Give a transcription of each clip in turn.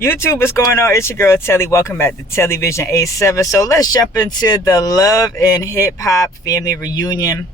YouTube, what's going on? It's your girl Telly. Welcome back to TelliVision87. So let's jump into the Love and Hip Hop Family Reunion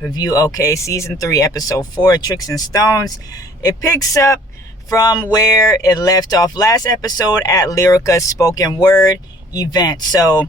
review. Okay, season 3, episode 4, Tricks and Stones. It picks up from where it left off last episode at Lyrica's spoken word event. So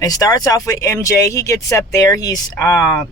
it starts off with MJ. He gets up there. He's talking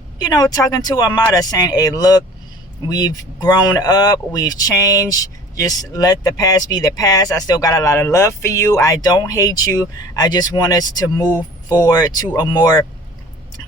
to Amada, saying, "Hey, look, we've grown up, we've changed. Just let the past be the past. I still got a lot of love for you. I don't hate you. I just want us to move forward to a more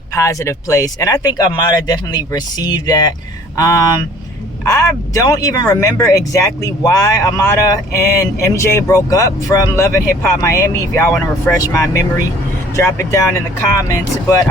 positive place." And I think Amada definitely received that. I don't even remember exactly why Amada and MJ broke up from Love and Hip Hop Miami. If y'all want to refresh my memory, drop it down in the comments. But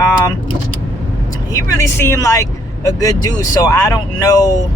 he really seemed like a good dude. So I don't know.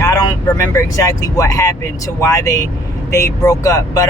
I don't remember exactly what happened to why they broke up. But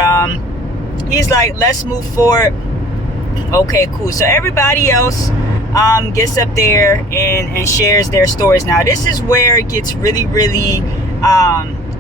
he's like, let's move forward. Okay, cool. So everybody else gets up there and shares their stories. Now, this is where it gets really, really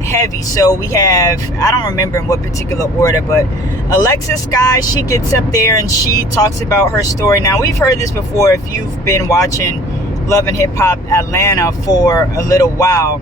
heavy. So we have, I don't remember in what particular order, but Alexis Sky, she gets up there and she talks about her story. Now, we've heard this before if you've been watching Love and Hip Hop Atlanta for a little while.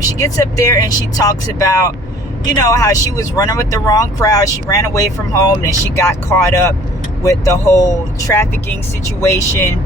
She gets up there and she talks about, how she was running with the wrong crowd. She ran away from home and she got caught up with the whole trafficking situation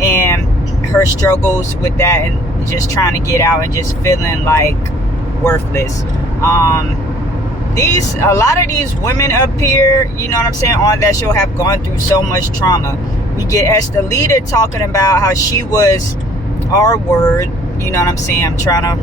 and her struggles with that and just trying to get out and just feeling like worthless. A lot of these women up here, on that show have gone through so much trauma. We get Estelita talking about how she was R-word, I'm trying to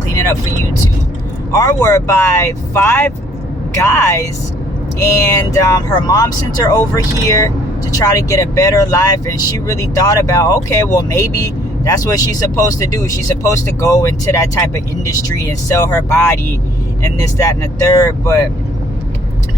clean it up for YouTube. R-word by 5 guys, and her mom sent her over here to try to get a better life, and she really thought about, okay, well, maybe that's what she's supposed to do. She's supposed to go into that type of industry and sell her body and this, that, and the third, but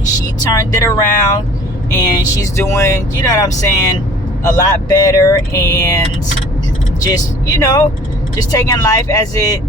she turned it around and she's doing, a lot better, and just taking life as it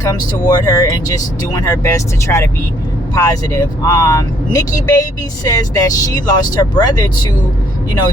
comes toward her and just doing her best to try to be positive. Nikki Baby says that she lost her brother to,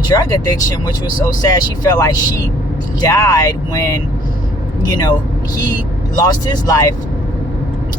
drug addiction, which was so sad. She felt like she died when, he lost his life.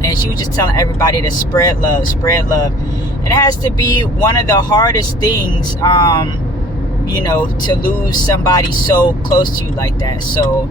And she was just telling everybody to spread love, spread love. And it has to be one of the hardest things, to lose somebody so close to you like that. So,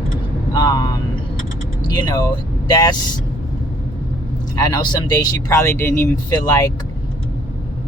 I know some days she probably didn't even feel like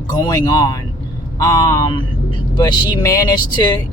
going on. But she managed to,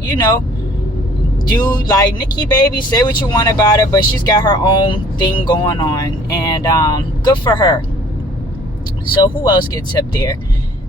do like Nikki Baby, say what you want about her, but she's got her own thing going on, and good for her. So who else gets up there?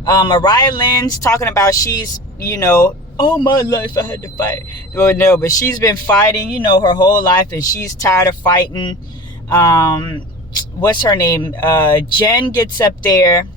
Mariah Lynn's talking about she's, all my life I had to fight. Well, no, but she's been fighting, her whole life, and she's tired of fighting. What's her name? Jen gets up there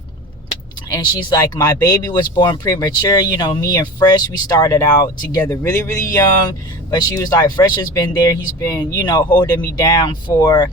and she's like, my baby was born premature. Me and Fresh, we started out together really, really young, but she was like, Fresh has been there. He's been, holding me down for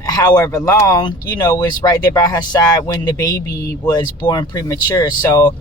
however long, was right there by her side when the baby was born premature. So,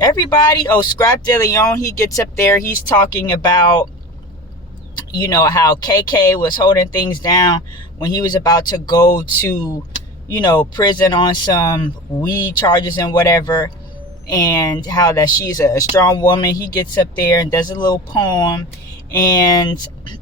everybody, Scrap De Leon, he gets up there, he's talking about, how KK was holding things down when he was about to go to, prison on some weed charges and whatever, and how that she's a strong woman. He gets up there and does a little poem, and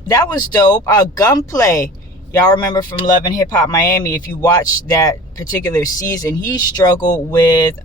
that was dope. Gunplay, y'all remember from Love and Hip Hop Miami, if you watched that particular season, he struggled with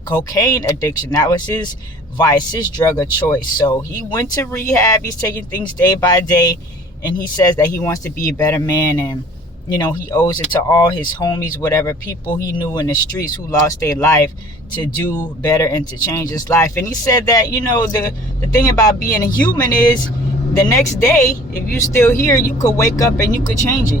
cocaine addiction. That was his vice, his drug of choice. So he went to rehab. He's taking things day by day, and he says that he wants to be a better man, and he owes it to all his homies, whatever, people he knew in the streets who lost their life, to do better and to change his life. And he said that, the thing about being a human is the next day, if you're still here, you could wake up and you could change it.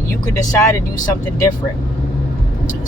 You could decide to do something different.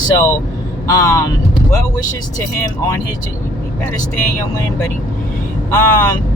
So, well wishes to him on his, you better stay in your lane, buddy.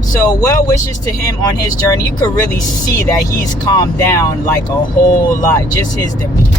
So well wishes to him on his journey. You could really see that he's calmed down like a whole lot, just his demeanor.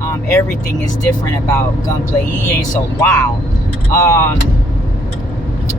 everything is different about Gunplay. He ain't so wild.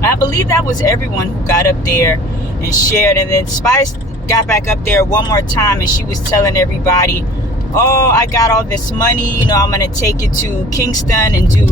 I believe that was everyone who got up there and shared. And then Spice got back up there one more time, and she was telling everybody, oh, I got all this money, I'm gonna take it to Kingston and do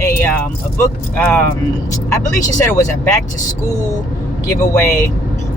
a book, I believe she said it was a back to school giveaway,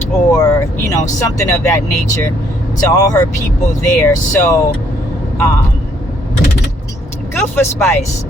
or something of that nature, to all her people there. So good for Spice.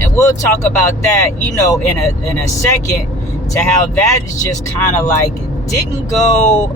And we'll talk about that, in a second, to how that is just kind of like didn't go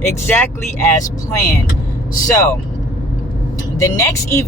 exactly as planned. So the next team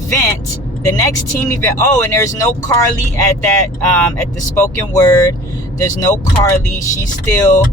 event. Oh, and there's no Carly at that at the spoken word. There's no Carly. She's still,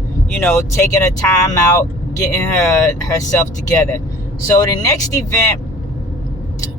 taking a time out, getting herself together. So the next event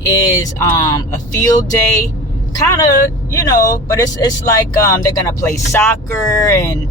is a field day, kind of, but it's like they're gonna play soccer and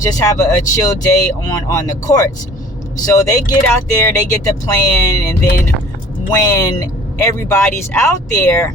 just have a chill day on the courts. So they get out there, they get to playing, and then when everybody's out there,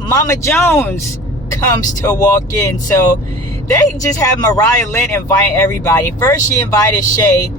Mama Jones comes to walk in. So they just have Mariah Lynn invite everybody. First she invited Shay,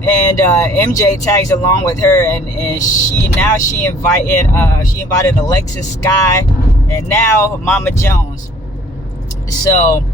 and MJ tags along with her, and she invited Alexis Sky, and now Mama Jones. So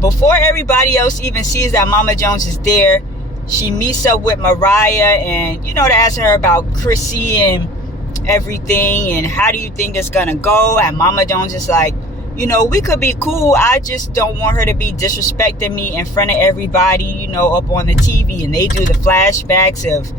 before everybody else even sees that Mama Jones is there, she meets up with Mariah, and to ask her about Chrissy and everything, and how do you think it's gonna go. And Mama Jones is like, we could be cool, I just don't want her to be disrespecting me in front of everybody, up on the TV. And they do the flashbacks of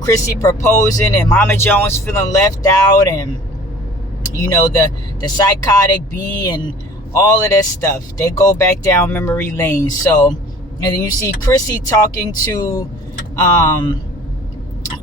Chrissy proposing and Mama Jones feeling left out, and the psychotic B and all of this stuff. They go back down memory lane. So, and then you see Chrissy talking to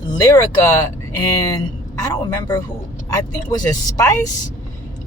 Lyrica, and I don't remember who. I think, was it Spice?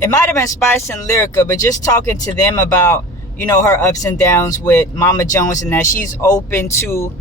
It might have been Spice and Lyrica, but just talking to them about, her ups and downs with Mama Jones, and that she's open to,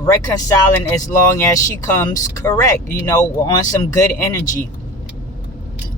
reconciling as long as she comes correct, on some good energy.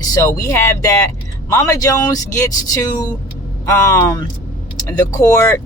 So we have that. Mama Jones gets to the court,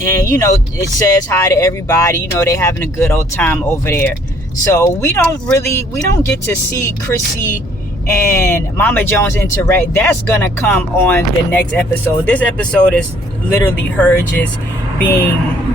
and it says hi to everybody. They having a good old time over there. So we don't get to see Chrissy and Mama Jones interact. That's gonna come on the next episode. This episode is literally her just being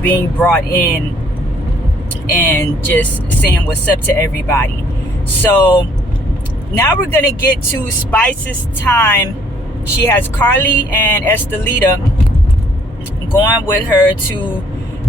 being brought in and just saying what's up to everybody. So now we're gonna get to Spice's time. She has Carly and Estelita going with her to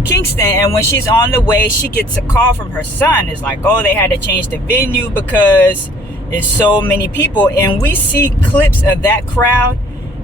Kingston, and when she's on the way, she gets a call from her son. It's like, oh, they had to change the venue because there's so many people. And we see clips of that crowd.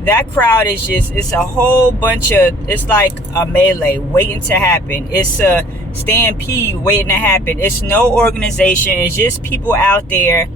That crowd is it's a whole bunch of, it's like a melee waiting to happen. It's a stampede waiting to happen. It's no organization. It's just people out there.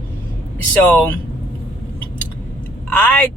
So I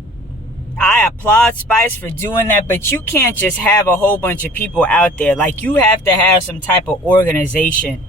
applaud Spice for doing that, but you can't just have a whole bunch of people out there. Like, you have to have some type of organization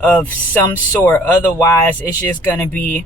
of some sort. Otherwise, it's just going to be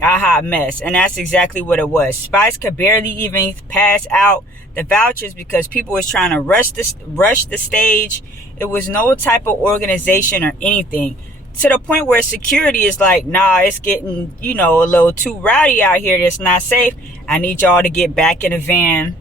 a hot mess. And that's exactly what it was. Spice could barely even pass out the vouchers because people was trying to rush the stage. It was no type of organization or anything. To the point where security is like, nah, it's getting, a little too rowdy out here. It's not safe. I need y'all to get back in the van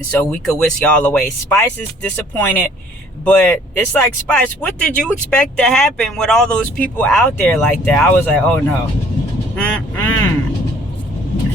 so we could whisk y'all away. Spice is disappointed, but it's like, Spice, what did you expect to happen with all those people out there like that? I was like, oh no.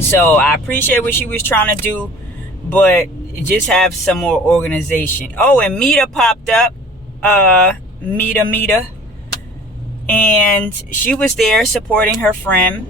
So I appreciate what she was trying to do, but just have some more organization. Oh, and Mita popped up. Mita. And she was there supporting her friend.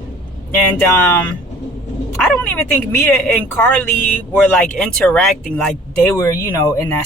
And I don't even think Mita and Carly were like interacting, like they were, in the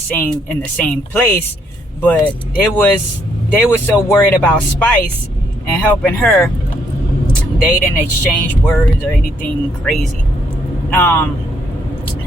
same place. But they were so worried about Spice and helping her, they didn't exchange words or anything crazy.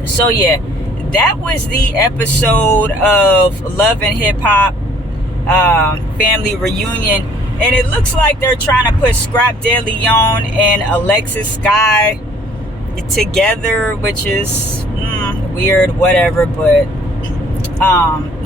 So yeah, that was the episode of Love and Hip Hop family reunion. And it looks like they're trying to put Scrap De Leon and Alexis Sky together, which is weird, whatever, but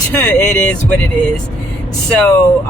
it is what it is. So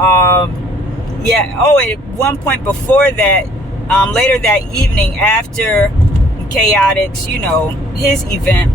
yeah. Oh, at one point before that, later that evening, after Chaotix, you know, his event,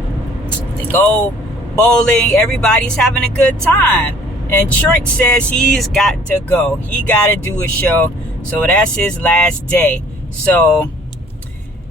they go bowling, everybody's having a good time, and Trick says he's got to go, he got to do a show, so that's his last day. So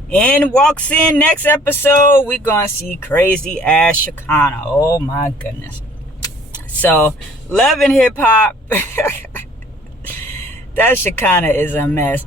in walks in next episode, we're gonna see crazy ass Shekinah. Oh my goodness. So Love and Hip Hop that Shekinah is a mess.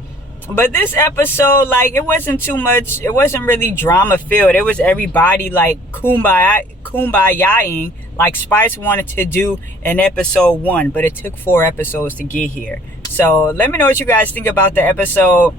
But this episode, like, it wasn't too much, it wasn't really drama filled. It was everybody like kumbayaing like Spice wanted to do in episode 1, but it took 4 episodes to get here. So let me know what you guys think about the episode.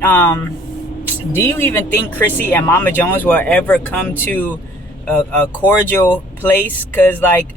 Do you even think Chrissy and Mama Jones will ever come to a cordial place? Because, like,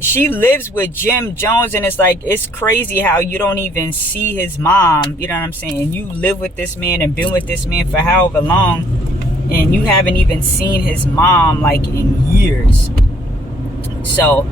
she lives with Jim Jones, and it's like, it's crazy how you don't even see his mom. You know what I'm saying? You live with this man and been with this man for however long, and you haven't even seen his mom, like, in years. So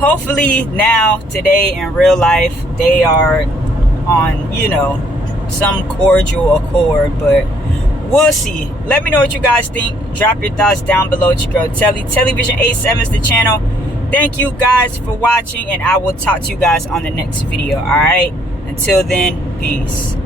hopefully now, today, in real life, they are on, you know, some cordial accord, but we'll see. Let me know what you guys think. Drop your thoughts down below. It's your girl Telly. TelliVision87 is the channel. Thank you guys for watching, and I will talk to you guys on the next video. All right, until then, peace.